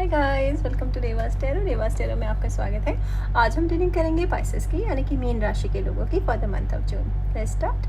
Hi guys, welcome to Revas tarot. Revas tarot में आपका स्वागत है। आज हम रीडिंग करेंगे पाइसेस की, यानी कि मीन राशि के लोगों की for the month of June. Let's start.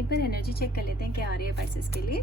एक बार एनर्जी चेक कर लेते हैं क्या आ रही है पाइसेस के लिए,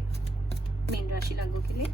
मीन राशि लोगों के लिए।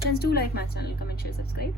Please do like my channel, comment, share, subscribe.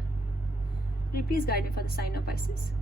Please guide me for the sign of Pisces.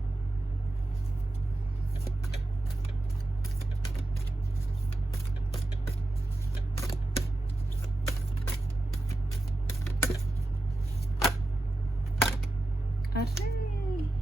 अरे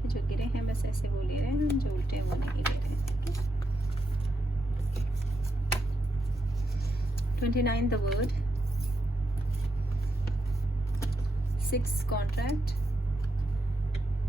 जो गिरे हैं बस ऐसे वो ले रहे हैं, जो उल्टे हैं वो नहीं ले रहे हैं। 29 the word, 6 contract,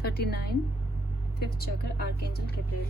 39 5th चक्र, आर्कएंजल गैब्रिएल।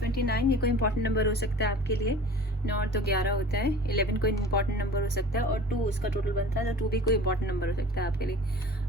29 ये कोई इंपॉर्टेंट नंबर हो सकता है आपके लिए। 9 तो 11 होता है, 11 कोई इंपॉर्टेंट नंबर हो सकता है, और 2 उसका टोटल बनता है, तो 2 भी कोई इंपॉर्टेंट नंबर हो सकता है आपके लिए।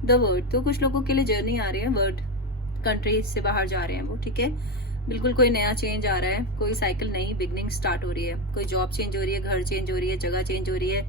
द वर्ड, तो कुछ लोगों के लिए जर्नी आ रही है, वर्ड कंट्री से बाहर जा रहे हैं वो, ठीक है। बिल्कुल कोई नया चेंज आ रहा है, कोई साइकिल नई बिगनिंग स्टार्ट हो रही है, कोई जॉब चेंज हो रही है, घर चेंज हो रही है, जगह चेंज हो रही है,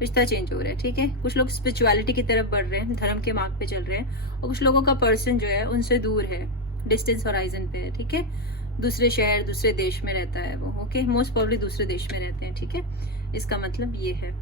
रिश्ता चेंज हो रहा है, ठीक है। कुछ लोग स्पिरिचुअलिटी की तरफ बढ़ रहे हैं, धर्म के मार्ग पे चल रहे हैं, और कुछ लोगों का पर्सन जो है उनसे दूर है, डिस्टेंस होराइजन पे है, ठीक है। दूसरे शहर दूसरे देश में रहता है वो, ओके, मोस्ट प्रोबेबली दूसरे देश में रहते हैं, ठीक है। इसका मतलब ये है।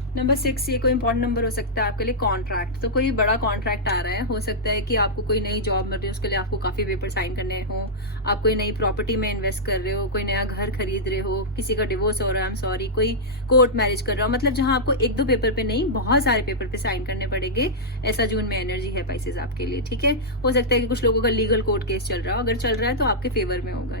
नंबर 6 ये कोई इंपॉर्टेंट नंबर हो सकता है आपके लिए। कॉन्ट्रैक्ट, तो कोई बड़ा कॉन्ट्रैक्ट आ रहा है, हो सकता है कि आपको कोई नई जॉब मिल रही है, उसके लिए आपको काफी पेपर साइन करने हो, आप कोई नई प्रॉपर्टी में इन्वेस्ट कर रहे हो, कोई नया घर खरीद रहे हो, किसी का डिवोर्स हो रहा है, आई एम सॉरी, कोई कोर्ट मैरिज कर रहा हो, मतलब जहां आपको 1-2 पेपर पे नहीं, बहुत सारे पेपर पे साइन करने पड़ेंगे, ऐसा जून में एनर्जी है पाइसेस आपके लिए, ठीक है। हो सकता है कि कुछ लोगों का लीगल कोर्ट केस चल रहा हो, अगर चल रहा है तो आपके फेवर में होगा,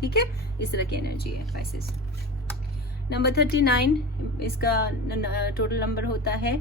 ठीक है। इस तरह की एनर्जी है पाइसेस। नंबर 39 इसका टोटल नंबर होता है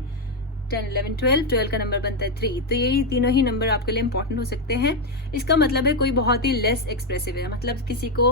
10, 11, 12 का नंबर बनता है 3, तो यही तीनों ही नंबर आपके लिए इंपॉर्टेंट हो सकते हैं। इसका मतलब है कोई बहुत ही लेस एक्सप्रेसिव है, मतलब किसी को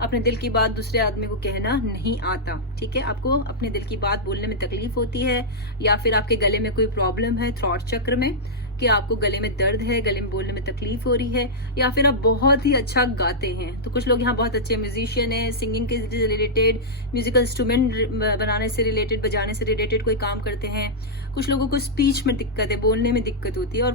अपने दिल की बात दूसरे आदमी को कहना नहीं आता, ठीक है। आपको अपने दिल की बात बोलने में तकलीफ होती है, या फिर आपके गले में कोई प्रॉब्लम है थ्रॉट चक्र में, कि आपको गले में दर्द है, गले में बोलने में तकलीफ हो रही है, या फिर आप बहुत ही अच्छा गाते हैं। तो कुछ लोग यहाँ बहुत अच्छे म्यूजिशियन हैं, सिंगिंग के रिलेटेड, म्यूजिकल इंस्ट्रूमेंट बनाने से रिलेटेड, बजाने से रिलेटेड कोई काम करते हैं। कुछ लोगों को स्पीच में दिक्कत है, बोलने में दिक्कत होती है, और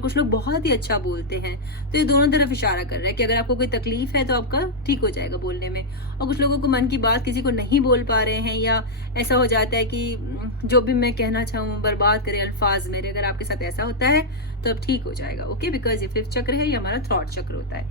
कुछ लोग बहुत ही अच्छा बोलते हैं। तो ये दोनों तरफ इशारा कर रहा है कि अगर आपको कोई तकलीफ है तो आपका ठीक हो जाएगा बोलने में। और कुछ लोगों को मन की बात किसी को नहीं बोल पा रहे हैं, या ऐसा हो जाता है कि जो भी मैं कहना चाहूँ बर्बाद करे अल्फाज मेरे, अगर आपके साथ ऐसा होता है तो अब ठीक हो जाएगा, ओके, बिकॉज ये 5th चक्र है, ये हमारा थ्रॉट चक्र होता है।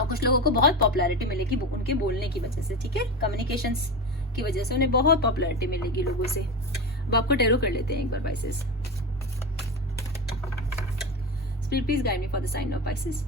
और कुछ लोगों को बहुत पॉपुलैरिटी मिलेगी उनके बोलने की वजह से, ठीक है, कम्युनिकेशंस की वजह से उन्हें बहुत पॉपुलैरिटी मिलेगी लोगों से। अब आपको टैरो कर लेते हैं एक बार Pisces. Please guide me for the sign of Pisces.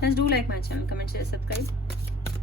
Just do like my channel, comment, share, subscribe.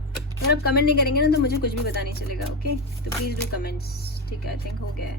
अगर आप कमेंट नहीं करेंगे ना तो मुझे कुछ भी पता नहीं चलेगा, ओके। तो प्लीज डू कमेंट्स, ठीक है। आई थिंक हो गया है,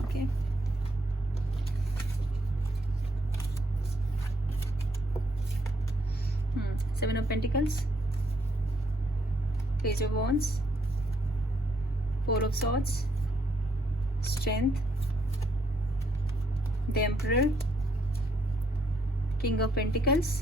okay. Seven of Pentacles, Page of Wands, 4 of Swords, Strength, the Emperor, King of Pentacles,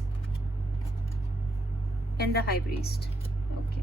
and the High Priest, okay.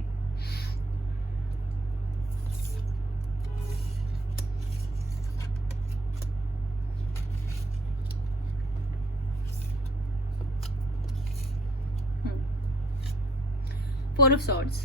Four of Swords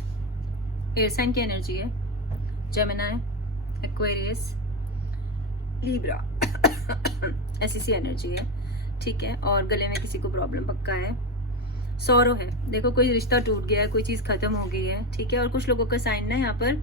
air sign की energy है, Gemini, Aquarius, Libra ऐसी सी energy है, ठीक है। और गले में किसी को प्रॉब्लम पक्का है, सौरो है, देखो कोई रिश्ता टूट गया है, कोई चीज खत्म हो गई है, ठीक है। और कुछ लोगों का साइन ना यहाँ पर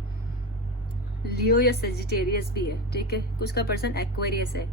लियो या सेजिटेरियस भी है, ठीक है। कुछ का पर्सन एक्वेरियस है,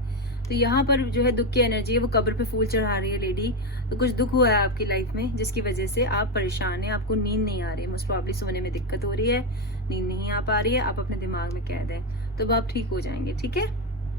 तो यहाँ पर जो है दुख की एनर्जी है, वो कब्र पे फूल चढ़ा रही है लेडी। तो कुछ दुख हुआ है आपकी लाइफ में जिसकी वजह से आप परेशान हैं, आपको नींद नहीं आ रही है, मोस्ट प्रॉब्ली सोने में दिक्कत हो रही है, नींद नहीं आ पा रही है, आप अपने दिमाग में कैद है, तो अब आप ठीक हो जाएंगे, ठीक है।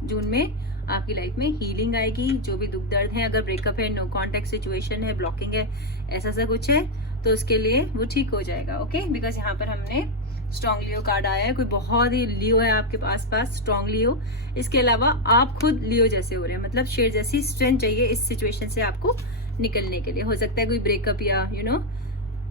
जून में आपकी लाइफ में हीलिंग आएगी। जो भी दुख दर्द है, अगर ब्रेकअप है, नो कॉन्टेक्ट सिचुएशन है, ब्लॉकिंग है, ऐसा सा कुछ है तो उसके लिए वो ठीक हो जाएगा। ओके, बिकॉज यहाँ पर हमने स्ट्रॉन्ग लियो कार्ड आया है। कोई बहुत ही लियो है आपके पास स्ट्रॉन्ग लियो। इसके अलावा आप खुद लियो जैसे हो रहे हैं, मतलब शेर जैसी स्ट्रेंथ चाहिए इस सिचुएशन से आपको निकलने के लिए। हो सकता है कोई ब्रेकअप या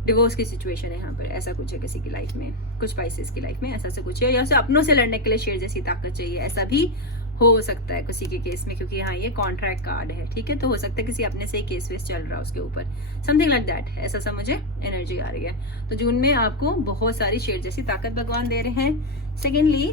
डिवोर्स की सिचुएशन है यहाँ पर, ऐसा कुछ है किसी की लाइफ में, कुछ स्पाइसेस की लाइफ में ऐसा से कुछ है, या उसे अपनों से लड़ने के लिए शेर जैसी ताकत चाहिए, ऐसा भी हो सकता है किसी के केस में, क्योंकि यहाँ ये कॉन्ट्रैक्ट कार्ड है। ठीक है, तो हो सकता है किसी अपने से ही केस वेस चल रहा है उसके ऊपर, समथिंग लाइक दैट, ऐसा सा मुझे एनर्जी आ रही है। तो जून में आपको बहुत सारी शेर जैसी ताकत भगवान दे रहे हैं। सेकेंडली,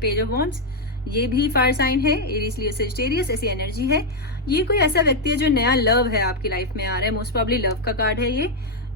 पेज ऑफ वॉन्ड्स, ये भी फायर साइन है, एरीज लियो सजिटेरियस, ऐसी एनर्जी है। ये कोई ऐसा व्यक्ति है जो नया लव है आपकी लाइफ में आ रहा है, मोस्ट प्रॉब्ली लव का कार्ड है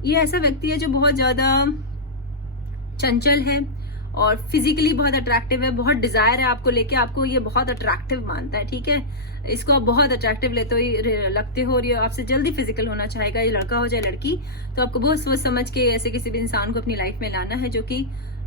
ये ऐसा व्यक्ति है जो बहुत ज्यादा चंचल है और फिजिकली बहुत अट्रैक्टिव है, बहुत डिजायर है आपको लेके, आपको ये बहुत अट्रैक्टिव मानता है। ठीक है, इसको आप बहुत अट्रैक्टिव लगते हो और ये आपसे जल्दी फिजिकल होना चाहेगा, ये लड़का हो चाहे लड़की। तो आपको बहुत सोच समझ के ऐसे किसी भी इंसान को अपनी लाइफ में लाना है जो कि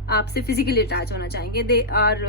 आपसे फिजिकली अटैच होना चाहेंगे। They are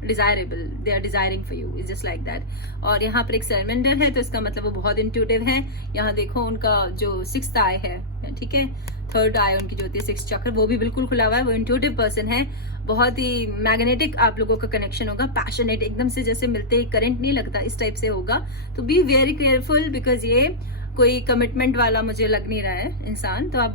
desirable, they are desiring for you, is just like that. और यहाँ पर एक सर्वेंडर है, तो इसका मतलब वो बहुत इंट्यूटिव है। यहाँ देखो उनका जो 6th आई है, ठीक है, 3rd आई उनकी जो होती है 6th चक्र, वो भी बिल्कुल खुला हुआ है। वो इंट्यूटिव पर्सन है, बहुत ही मैग्नेटिक आप लोगों का कनेक्शन होगा, पैशनेट, एकदम से जैसे मिलते ही करंट नहीं लगता, इस टाइप से होगा। तो बी वेरी केयरफुल, बिकॉज ये कोई कमिटमेंट वाला मुझे लग नहीं रहा है इंसान, तो आप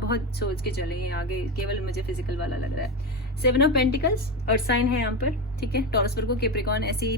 बहुत सोच के चलेंगे आगे, केवल मुझे फिजिकल वाला लग रहा है। 7 ऑफ पेंटिकल्स, अर्थ साइन है यहाँ पर, ठीक है, टॉरस वर्गो कैप्रिकॉर्न, ऐसी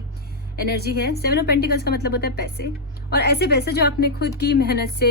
एनर्जी है। 7 ऑफ पेंटिकल्स का मतलब होता है पैसे, और ऐसे पैसे जो आपने खुद की मेहनत से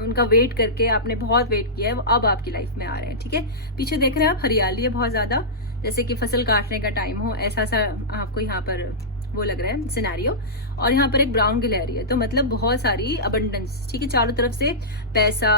उनका वेट करके, आपने बहुत वेट किया है, वो अब आपकी लाइफ में आ रहे हैं। ठीक है, पीछे देख रहे हैं आप, हरियाली है बहुत ज्यादा, जैसे कि फसल काटने का टाइम हो, ऐसा सा आपको यहाँ पर वो लग रहा है सिनेरियो। और यहाँ पर एक ब्राउन गिलहरी है, तो मतलब बहुत सारी अबंडेंस, ठीक है, चारों तरफ से पैसा,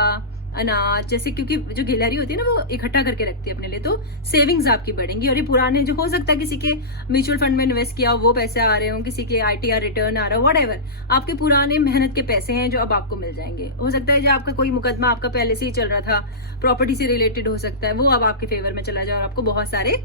अनाज, जैसे, क्योंकि जो गिलहरी होती है ना वो इकट्ठा करके रखती है अपने लिए, तो सेविंग्स आपकी बढ़ेंगी। और ये पुराने जो, हो सकता है किसी के म्यूचुअल फंड में इन्वेस्ट किया हो वो पैसे आ रहे हो, किसी के ITR रिटर्न आ रहा हो, व्हाटएवर, आपके पुराने मेहनत के पैसे हैं जो अब आपको मिल जाएंगे। हो सकता है जो आपका कोई मुकदमा आपका पहले से ही चल रहा था, प्रॉपर्टी से रिलेटेड हो सकता है, वो अब आपके फेवर में चला जाए और आपको बहुत सारे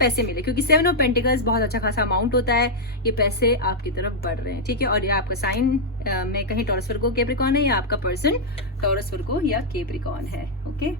पैसे मिले, क्योंकि 7 ऑफ पेंटिकल्स बहुत अच्छा खासा अमाउंट होता है, ये पैसे आपकी तरफ बढ़ रहे हैं। ठीक है, और ये आपका साइन में कहीं टॉरस वर्गो कैप्रिकॉर्न है, या आपका पर्सन टॉरस वर्गो या कैप्रिकॉर्न है। ओके,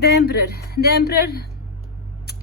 द एम्परर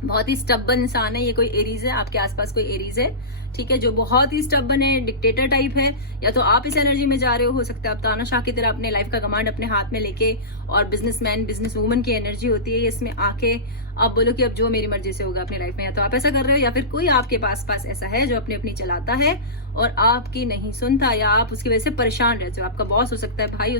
बहुत ही स्टबन इंसान है, ये कोई एरीज है, आपके आसपास कोई एरीज है, ठीक है, जो बहुत ही स्टबन है, डिक्टेटर टाइप है, या तो आप इस एनर्जी में जा रहे हो सकता है आप तानाशाह की तरह अपने लाइफ का कमांड अपने हाथ में लेके, और बिजनेसमैन, बिजनेस वूमन की एनर्जी होती है इसमें आके आप बोलो कि अब जो मेरी मर्जी से होगा अपनी लाइफ में, या तो आप ऐसा कर रहे हो, या फिर कोई आपके पास ऐसा है जो अपनी चलाता है और आपकी नहीं सुनता, या आप उसकी वजह से परेशान रहते हो। आपका बॉस हो सकता है, भाई हो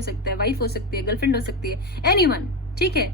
सकता है, वाइफ हो सकती है, गर्लफ्रेंड हो सकती है, एनीवन, ठीक है,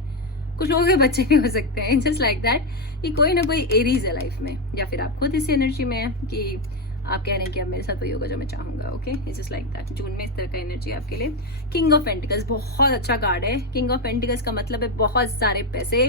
कुछ लोगों के बच्चे भी हो सकते हैं, जस्ट लाइक दैट, कि कोई ना कोई एरीज है लाइफ में, या फिर आप खुद इस एनर्जी में है कि आप कह रहे हैं कि अब मेरे साथ वही होगा जो मैं चाहूंगा। Okay, it's just like that. जून में इस तरह का एनर्जी आपके लिए। किंग ऑफ पेंटिकल्स बहुत अच्छा कार्ड है। किंग ऑफ पेंटिकल्स का मतलब है बहुत सारे पैसे,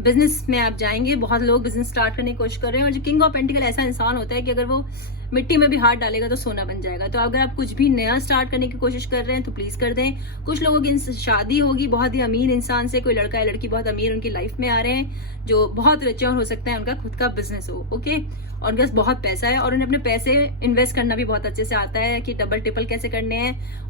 बिजनेस में आप जाएंगे, बहुत लोग बिजनेस स्टार्ट करने की कोशिश कर रहे हैं, और जो किंग ऑफ पेंटिकल ऐसा इंसान होता है कि अगर वो मिट्टी में भी हाथ डालेगा तो सोना बन जाएगा। तो अगर आप कुछ भी नया स्टार्ट करने की कोशिश कर रहे हैं तो प्लीज कर दें। कुछ लोगों की शादी होगी बहुत ही अमीर इंसान से, कोई लड़का या लड़की बहुत अमीर उनकी लाइफ में आ रहे हैं जो बहुत रिच है, और हो सकता है उनका खुद का बिजनेस हो, ओके, और उनके पास बहुत पैसा है और उन्हें अपने पैसे इन्वेस्ट करना भी बहुत अच्छे से आता है कि डबल ट्रिपल कैसे करने हैं,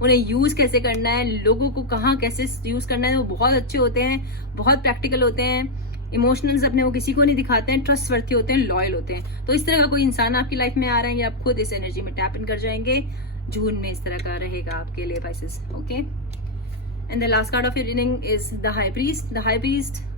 उन्हें यूज कैसे करना है, लोगों को कहाँ कैसे यूज करना है, वो बहुत अच्छे होते हैं, बहुत प्रैक्टिकल होते हैं, इमोशनल्स अपने वो किसी को नहीं दिखाते हैं, ट्रस्टवर्थी होते हैं, लॉयल होते हैं। तो इस तरह का कोई इंसान आपकी लाइफ में आ रहा है, या आप खुद इस एनर्जी में टैप इन कर जाएंगे। जून में इस तरह का रहेगा आपके लिए Pisces, okay. And the last card of your reading is the high priest. The high priest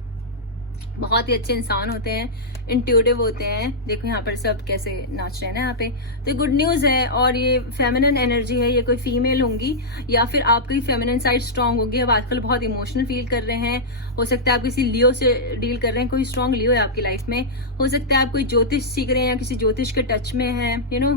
बहुत ही अच्छे इंसान होते हैं, इंट्यूटिव होते हैं। देखो यहाँ पर सब कैसे नाच रहे हैं ना यहाँ पे, तो गुड न्यूज है। और ये फेमिनिन एनर्जी है, ये कोई फीमेल होंगी या फिर आपकी फेमिनिन साइड स्ट्रांग होगी। अब आजकल बहुत इमोशनल फील कर रहे हैं, हो सकता है आप किसी लियो से डील कर रहे हैं, कोई स्ट्रांग लियो है आपकी लाइफ में, हो सकता है आप कोई ज्योतिष सीख रहे हैं या किसी ज्योतिष के टच में है, यू नो,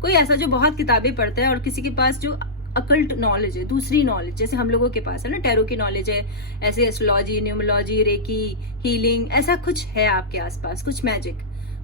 कोई ऐसा जो बहुत किताबें पढ़ता है और किसी के पास जो अकल्ट नॉलेज है, दूसरी नॉलेज, जैसे हम लोगों के पास है ना, टैरो की नॉलेज है, ऐसे एस्ट्रोलॉजी, न्यूमरोलॉजी, रेकी, हीलिंग, ऐसा कुछ है आपके आसपास, कुछ मैजिक,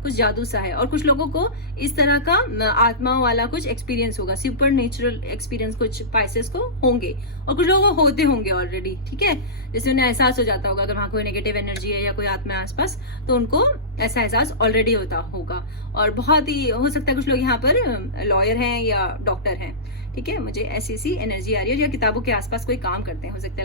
कुछ जादू सा है। और कुछ लोगों को इस तरह का आत्मा वाला कुछ एक्सपीरियंस होगा, सुपर नेचुरल एक्सपीरियंस कुछ पाइसेस को होंगे, और कुछ लोगों को होते होंगे ऑलरेडी, ठीक है। जैसे उन्हें एहसास हो जाता होगा अगर वहाँ कोई नेगेटिव एनर्जी है या कोई आत्मा है आसपास, तो उनको ऐसा एहसास ऑलरेडी होता होगा। और बहुत ही हो सकता है कुछ लोग यहाँ पर लॉयर हैं या डॉक्टर हैं, ठीक है। मुझे ऐसी एनर्जी आ रही है, या किताबों के आसपास कोई काम करते हैं, हो सकता है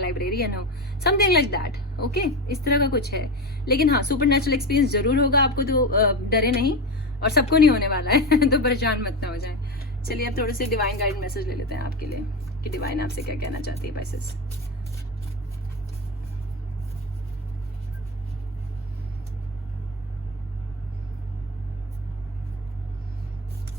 लाइब्रेरियन हो, समथिंग लाइक दैट, ओके। इस तरह का कुछ है। लेकिन हाँ, सुपर नेचुरल एक्सपीरियंस जरूर होगा आपको, तो डरे नहीं, और सबको नहीं होने वाला है तो परेशान मत ना हो जाए। चलिए अब थोड़े से डिवाइन गाइड मैसेज ले लेते हैं आपके लिए कि डिवाइन आपसे क्या कहना चाहती है Pisces.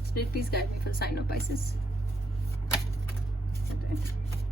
Spirit, please guide me for the sign of Pisces.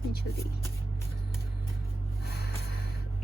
जल्दी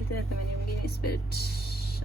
इधर तो मैंने होंगी spirit,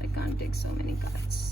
I can't take so many cards.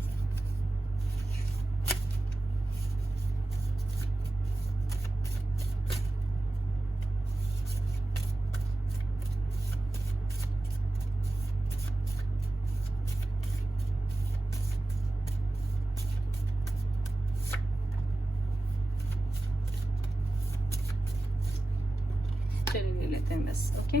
चलिए ले लेते हैं बस, ओके।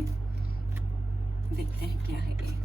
देखते हैं क्या है ये।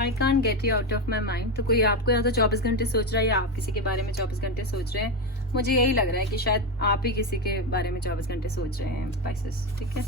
I can't get you out of my mind. तो कोई आपको या तो 24 घंटे सोच रहा है, या आप किसी के बारे में 24 घंटे सोच रहे हैं। मुझे यही लग रहा है कि शायद आप ही किसी के बारे में 24 घंटे सोच रहे हैं पाइसेस, ठीक है।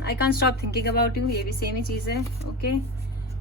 I can't stop thinking about you, ये भी सेम ही चीज है, okay.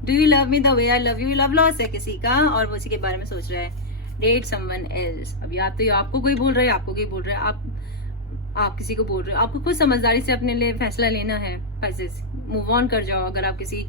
Do you love me the way I love you, love loss है किसी का, और वो उसी के बारे में सोच रहा है। डेट समवन एल्स, अब या तो आपको कोई बोल रहा है, आपको कोई बोल रहा है, आप किसी को बोल रहे हो। आपको खुद समझदारी से अपने लिए फैसला लेना है पाइसेस। मूव ऑन कर जाओ अगर आप किसी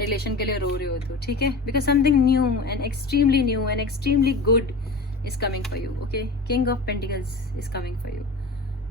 रिलेशन के लिए रो रहे हो तो, ठीक है। Because something new and extremely good is coming for you, okay. King of pentacles is coming for you,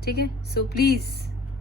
ठीक है। सो प्लीज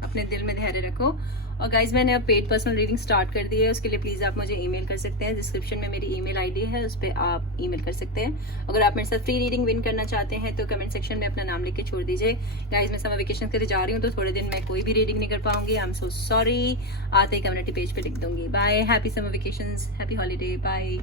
अपने दिल में धैर्य रखो। और गाइज मैंने अब पेड पर्सनल रीडिंग स्टार्ट कर दी है, उसके लिए प्लीज आप मुझे ईमेल कर सकते हैं। डिस्क्रिप्शन में मेरी ईमेल आईडी है, उस पर आप ईमेल कर सकते हैं। अगर आप मेरे साथ फ्री रीडिंग विन करना चाहते हैं तो कमेंट सेक्शन में अपना नाम लिख के छोड़ दीजिए। गाइज मैं समर वेकेशन के लिए जा रही हूँ, तो थोड़े दिन मैं कोई भी रीडिंग नहीं कर पाऊंगी, आई एम सो सॉरी। आते ही कम्युनिटी पेज पे लिख दूंगी। Bye, happy summer vacations, happy holiday, bye.